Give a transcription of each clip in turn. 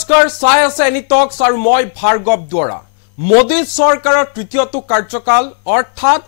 নমস্কাৰ চাই আছে এনি টক্স আৰু মই ভাৰ্গৱ দুৱাৰা মোদী চৰকাৰৰ তৃতীয়টো কাৰ্যকাল অৰ্থাৎ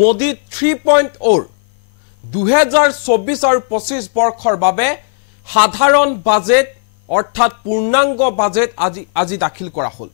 মোদী 3.0 2024 আৰু 25 বৰ্ষৰ বাবে সাধাৰণ বাজেট অৰ্থাৎ পূৰ্ণাংগ বাজেট আজি দাখিল কৰা হ'ল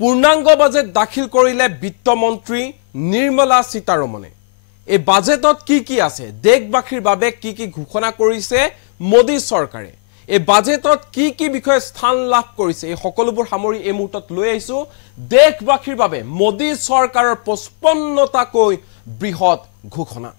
পূৰ্ণাংগ বাজেট দাখিল কৰিলে বিত্তমন্ত্ৰী নিৰ্মলা সীতাৰমণে এই বাজেটত কি আছে দেশবাসীৰ বাবে কি ঘোষণা কৰিছে মোদী চৰকাৰে এই বাজেটত কি বিষয় স্থান লাভ কৰিছে এই সকলোবোৰ সামৰি এই মুহূৰ্তত লৈ আহিছো দেশবাসীৰ বাবে মোদী চৰকাৰৰ 55টাকৈ বৃহৎ ঘোষণা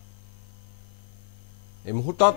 এই মুহূৰ্তত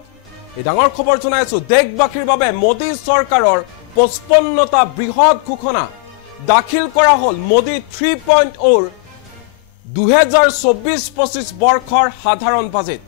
এই ডাঙৰ খবৰ জনাইছো দেশবাসীৰ বাবে মোদী চৰকাৰৰ 55টা বৃহৎ ঘোষণা দাখিল কৰা হ'ল মোদী 3.0 2024-25 বৰ্ষৰ সাধাৰণ বাজেট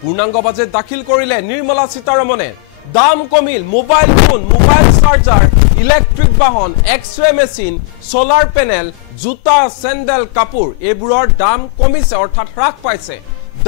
পূৰ্ণাংগ বাজেট দাখিল কৰিলে নিৰ্মলা সীতাৰমণে দাম কমিল mobile phone mobile charger electric বাহন এক্স-ৰে মেচিন সোলাৰ পেনেল জোতা চেণ্ডেল কাপোৰ এইবোৰৰ দাম কমিছে অৰ্থাৎ হ্ৰাস পাইছে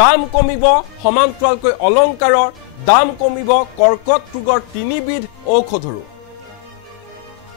দাম কমিব সমান্তৰালকৈ অলংকাৰৰ দাম কমিব কৰ্কট ৰোগৰ 3বিধ ঔষধৰো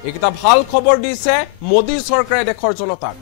এটা ভাল খবৰ দিছে মোদী চৰকাৰে দেশৰ জনতাক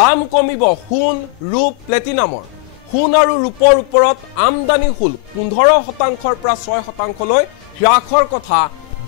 দাম কমিব সোণ ৰূপ প্লেটিনামৰ সোণ আৰু ৰূপৰ ওপৰত আমদানি শুল্ক 15% পৰা 6% লৈ হ্ৰাসৰ কথা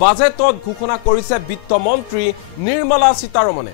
বাজেটত ঘোষণা কৰিছে বিত্তমন্ত্ৰী নিৰ্মলা সীতাৰমণে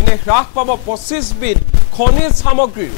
এনে হ্ৰাস পাব 25বিধ খনিজ সামগ্ৰীৰ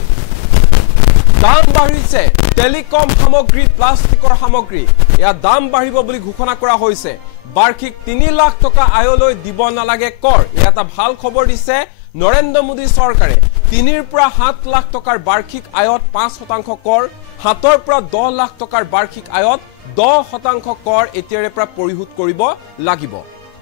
দাম বাঢ়িছে টেলিকম সামগ্ৰী প্লাষ্টিকৰ সামগ্ৰী এয়া দাম বাঢ়িব বুলি ঘোষণা কৰা হৈছে বাৰ্ষিক 3 লাখ টকা আয়লৈ দিব নালাগে কৰ এটা ভাল খবৰ দিছে নৰেন্দ্ৰ মোদী চৰকাৰে 3 পৰা 7 লাখ টকাৰ বাৰ্ষিক আয়ত 5% কৰ 7 পৰা 10 লাখ টকাৰ বাৰ্ষিক আয়ত 10% কৰ এতিয়াৰে পৰা পৰিশোধ কৰিব লাগিব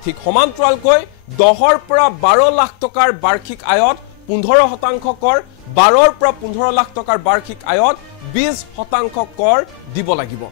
ঠিক সমান্তৰালকৈ 10 পৰা 12 লাখ টকাৰ বাৰ্ষিক আয়ত 15% কৰ 12 পৰা 15 লাখ টকাৰ বাৰ্ষিক আয়ত 20% কৰ দিব লাগিব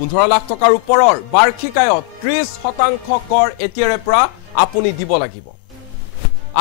15 লাখ টকাৰ ওপৰৰ বাৰ্ষিক আয়ত 30% কৰ এতিয়াৰে পৰা আপুনি দিব লাগিব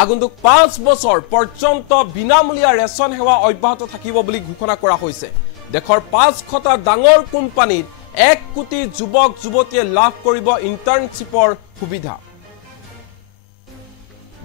আগন্তুক 5 বছৰ পৰ্যন্ত বিনামূলীয়া ৰেচন সেৱা অব্যাহত থাকিব বুলি ঘোষণা কৰা হৈছে দেশৰ 5টা ডাঙৰ কোম্পানীত 1 কোটি যুৱক যুৱতীয়ে লাভ কৰিব ইন্টাৰ্নশিপৰ সুবিধা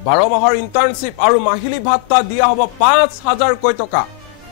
12 মাহৰ ইন্টাৰ্নশিপ আৰু মাহিলী ভাত্তা দিয়া হ'ব 5000 কোটি টকা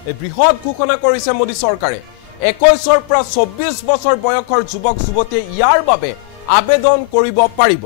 এই বৃহৎ ঘোষণা কৰিছে মোদী চৰকাৰে 21 পৰা 24 বছৰ বয়সৰ যুৱক যুৱতীয়ে ইয়াৰ বাবে আবেদন কৰিব পাৰিব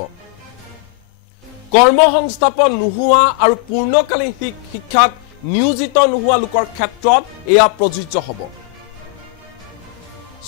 কৰ্মসংস্থাপন নোহোৱা আৰু পূৰ্ণকালীন শিক্ষাত নিয়োজিত নোহোৱা লোকৰ ক্ষেত্ৰত এয়া প্ৰযোজ্য হ'ব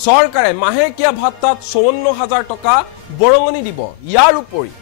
চৰকাৰে মাহেকীয়া ভাত্তাত 54000 টকা বৰঙণি দিব ইয়াৰ উপৰি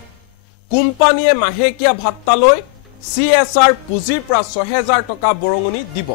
কোম্পানীয়ে মাহেকীয়া ভাত্তালৈ CSR পুঁজিৰ পৰা 6000 টকা বৰঙণি দিব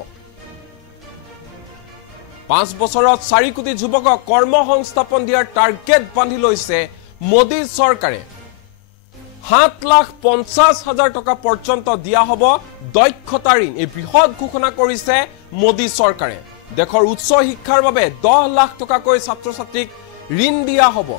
5 বছৰত 4 কোটি যুৱকক কৰ্মসংস্থাপন দিয়াৰ টাৰ্গেট বান্ধি লৈছে মোদী চৰকাৰে 7,50,000 টকা পৰ্যন্ত দিয়া হ'ব দক্ষতা ঋণ এই বৃহৎ ঘোষণা কৰিছে মোদী চৰকাৰে দেশৰ উচ্চ শিক্ষাৰ বাবে 10 লাখ টকাকৈ ছাত্ৰ ছাত্ৰীক ঋণ দিয়া হ'ব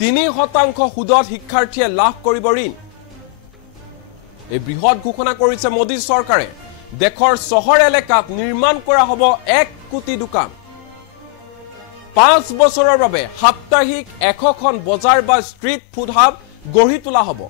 3% সুদত শিক্ষাৰ্থীয়ে লাভ কৰিব ঋণ এই বৃহৎ ঘোষণা কৰিছে মোদী চৰকাৰে দেশৰ চহৰ এলেকাত নিৰ্মাণ কৰা হ'ব 1 কোটি দোকান 5 বছৰৰ বাবে সাপ্তাহিক 100খন বজাৰ বা ষ্ট্ৰীট ফুড হাব গঢ়ি তোলা হ'ব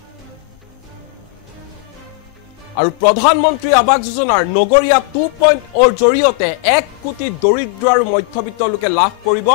আৰু প্ৰধানমন্ত্ৰী আৱাস যোজনাৰ নগৰীয়া 2.0 জৰিয়তে 1 কোটি দৰিদ্ৰ আৰু মধ্যবিত্ত লোকে লাভ কৰিব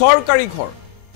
চৰকাৰী ঘৰ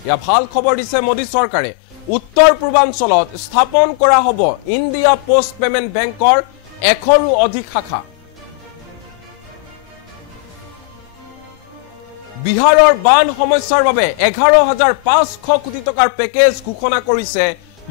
ইয়া ভাল খবৰ দিছে মোদী চৰকাৰে উত্তৰ পূৰ্বাঞ্চলত স্থাপন কৰা হ'ব ইণ্ডিয়া পোষ্ট পেমেণ্ট বেংকৰ 100ৰো অধিক শাখা বিহাৰৰ বান সমস্যাৰ বাবে 11500 কোটি টকাৰ পেকেজ ঘোষণা কৰিছে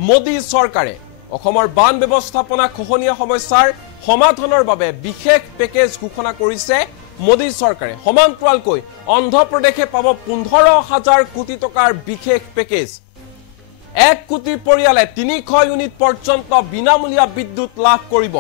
মোদী চৰকাৰে অসমৰ বান ব্যৱস্থাপনা খহনীয়া সমস্যাৰ সমাধানৰ বাবে বিশেষ পেকেজ ঘোষণা কৰিছে মোদী চৰকাৰে সমান্তৰালকৈ অন্ধ্ৰপ্ৰদেশে পাব 15000 কোটি টকাৰ বিশেষ পেকেজ 1 কোটি পৰিয়ালে 300 ইউনিট পৰ্যন্ত বিনামূলীয়া বিদ্যুৎ লাভ কৰিব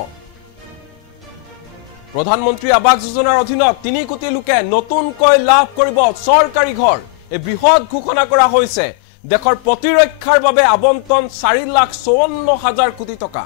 প্ৰধানমন্ত্ৰী আৱাস যোজনাৰ অধীনত 3 কোটি লোকে নতুনকৈ লাভ কৰিব চৰকাৰী ঘৰ এই বৃহৎ ঘোষণা কৰা হৈছে দেশৰ প্ৰতিৰক্ষাৰ বাবে আবণ্টন 4,54,000 কোটি টকা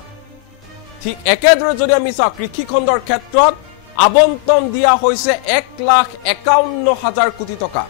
ঠিক একেদৰে যদি আমি চাওঁ কৃষি খণ্ডৰ ক্ষেত্ৰত আবণ্টন দিয়া হৈছে 1,51,000 কোটি টকা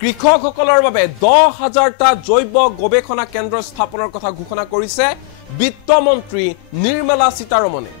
কৃষকসকলৰ বাবে 10,000টা জৈৱ গৱেষণা কেন্দ্ৰ স্থাপনৰ কথা ঘোষণা কৰিছে বিত্তমন্ত্ৰী নিৰ্মলা সীতাৰমণে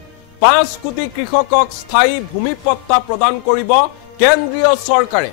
5 কোটি কৃষকক স্থায়ী ভূমিপট্টা প্ৰদান কৰিব কেন্দ্ৰীয় চৰকাৰে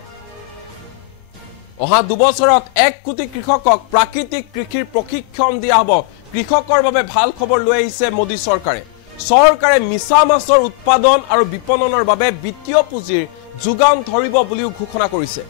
অহা 2 বছৰত 1 কোটি কৃষকক প্ৰাকৃতিক কৃষিৰ প্ৰশিক্ষণ দিয়া হ'ব কৃষকৰ বাবে ভাল খবৰ লৈ আহিছে মোদী চৰকাৰে মিছা মাছৰ উৎপাদন আৰু বিপণনৰ বাবে বিত্তীয় পুঁজিৰ যোগান ধৰিব বুলিও ঘোষণা কৰিছে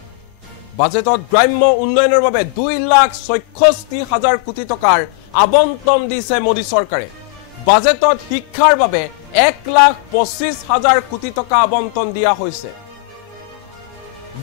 বাজেটত গ্ৰাম্য উন্নয়নৰ বাবে 2,66,000 কোটি টকাৰ আবণ্টন দিছে মোদী চৰকাৰে বাজেটত শিক্ষাৰ বাবে 1,25,000 কোটি টকা আবণ্টন দিয়া হৈছে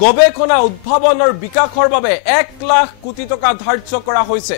গৱেষণা উদ্ভাৱন আৰু বিকাশৰ বাবে 1,00,000 কোটি টকা ধাৰ্য কৰা হৈছে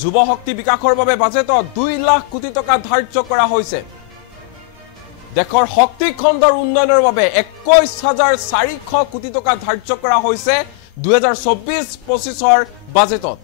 যুৱ শক্তি বিকাশৰ বাবে বাজেটত 2,00,000 কোটি টকা ধাৰ্য কৰা হৈছে দেশৰ শক্তি খণ্ডৰ উন্নয়নৰ বাবে 21,400 কোটি টকা ধাৰ্য কৰা হৈছে 2024-25ৰ বাজেটত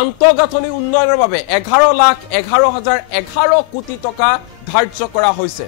আন্তঃগাঁথনি উন্নয়নৰ বাবে 11,11,011 কোটি টকা ধাৰ্য কৰা হৈছে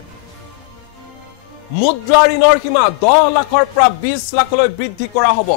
মুদ্ৰা ঋণৰ সীমা 10 লাখৰ পৰা 20 লাখলৈ বৃদ্ধি কৰা হ'ব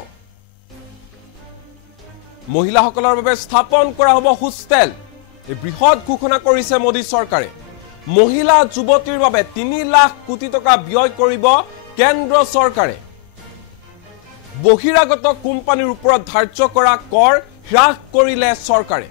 মহিলাসকলৰ বাবে স্থাপন কৰা হ'ব হোষ্টেল এই বৃহৎ ঘোষণা কৰিছে মোদী চৰকাৰে মহিলা যুৱতীৰ বাবে 3 লাখ কোটি টকা ব্যয় কৰিব কেন্দ্ৰ চৰকাৰে বহিৰাগত কোম্পানীৰ ওপৰত ধাৰ্য কৰা কৰ হ্ৰাস কৰিলে চৰকাৰে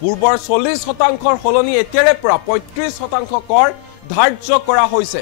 পূৰ্বৰ 40% হলনি এতিয়াৰে পৰা 35% কৰ ধাৰ্য কৰা হৈছে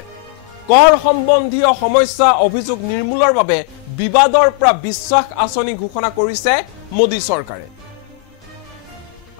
কৰ সম্বন্ধীয় সমস্যা অভিযোগ নিৰ্মূলৰ বাবে বিবাদৰ পৰা বিশ্বাস আঁচনি ঘোষণা কৰিছে মোদী চৰকাৰে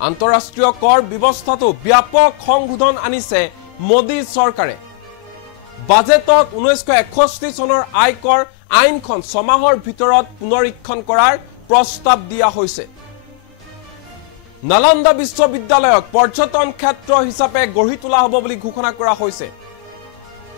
আন্তঃৰাষ্ট্ৰীয় কৰ ব্যৱস্থাটো ব্যাপক সংশোধন আনিছে মোদী চৰকাৰে বাজেটত 1961 চনৰ আয়কৰ আইনখন 6 মাহৰ ভিতৰত পুনৰীক্ষণ কৰাৰ প্ৰস্তাৱ দিয়া হৈছে নালন্দা বিশ্ববিদ্যালয়ক পৰ্যটন ক্ষেত্ৰ হিচাপে গঢ়ি তোলা হ'ব বুলি ঘোষণা কৰা হৈছে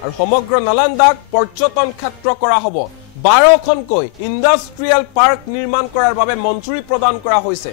আৰু সমগ্ৰ নালন্দাক পৰ্যটন ক্ষেত্ৰ কৰা হ'ব 12খনকৈ ইণ্ডাষ্ট্ৰিয়েল পাৰ্ক নিৰ্মাণ কৰাৰ বাবে মঞ্জুৰি প্ৰদান কৰা হৈছে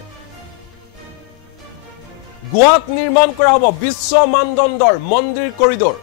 গোৱাত নিৰ্মাণ কৰা হ'ব বিশ্ব মানদণ্ডৰ মন্দিৰ কৰিডৰ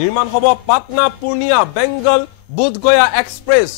নিৰ্মাণ হ'ব পাটনা পূৰ্ণিয়া বেংগল বুধগয়া এক্সপ্ৰেছ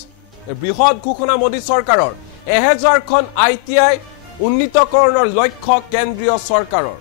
বৃহৎ ঘোষণা মোদী চৰকাৰৰ 1000খন ITI উন্নীতকৰণৰ লক্ষ্য কেন্দ্ৰীয় চৰকাৰৰ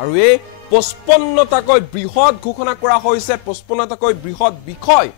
আৰু এই 55টাকৈ বৃহৎ ঘোষণা কৰা হৈছে 55টাকৈ বৃহৎ বিষয়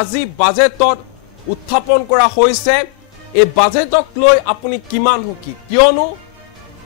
আজি বাজেটত উত্থাপন কৰা হৈছে এই বাজেটক লৈ আপুনি কিমান সুখী কিয়নো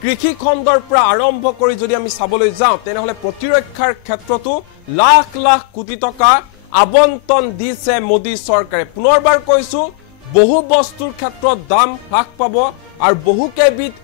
কৃষি খণ্ডৰ পৰা আৰম্ভ কৰি যদি আমি চাবলৈ যাওঁ তেনেহলে প্ৰতিৰক্ষাৰ ক্ষেত্ৰতো লাখ লাখ কোটি টকা আবণ্টন দিছে মোদী চৰকাৰে পুনৰবাৰ কৈছো বহু বস্তুৰ ক্ষেত্ৰত দাম হ্ৰাস পাব আৰু বহু কেবিধ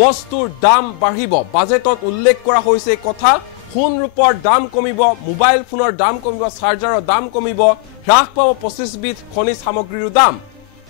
বস্তুৰ দাম বাঢ়িব বাজেটত উল্লেখ কৰা হৈছে কথা ফোন ৰূপৰ দাম কমিব মোবাইল ফোনৰ দাম কমিব চাৰ্জাৰৰ দাম কমিব হ্ৰাস পাব 25 বিধ খনিজ সামগ্ৰীৰ দাম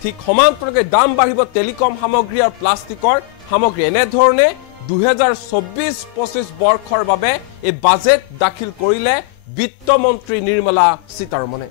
ঠিক সমান্তৰালভাৱে দাম বাঢ়িব টেলিকম সামগ্ৰী আৰু প্লাষ্টিকৰ সামগ্ৰী এনে ধৰণে 2024-25 বৰ্ষৰ বাবে এই বাজেট দাখিল কৰিলে বিত্তমন্ত্ৰী নিৰ্মলা সীতাৰমণে